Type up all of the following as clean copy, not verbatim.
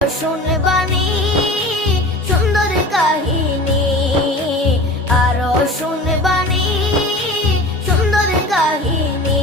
শুনবানি সুন্দর কাহিনী, আরো শুনবানি সুন্দর কাহিনী।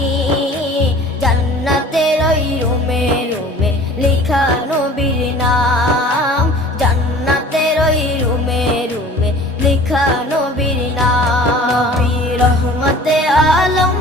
জান্নাতের ওই রুমে রুমে লেখা নবীর নাম, জান্নাতের ওই রুমে রুমে লেখা নবীর নাম। নবী রহমতে আলম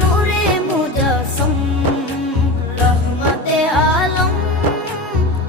নূরে মুজাসসম, রহমতে আলম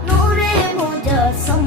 নূরে মুজাসসম।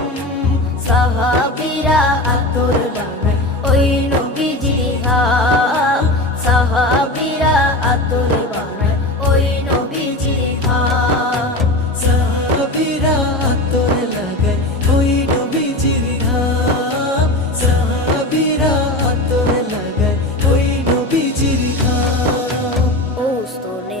সাহাবীরা আতর বানায় ওই নবীজির ঘাম, সাহাবীরা আতর বানায় ওই নবীজির ঘাম। সাহাবীরা আতর লাগায় ওই নবীজির ঘাম, সাহাবীরা আতর লাগায় ওই নবীজির ঘাম। ও স্তনে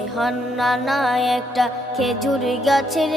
হান্নানা একটা খেজুর গাছের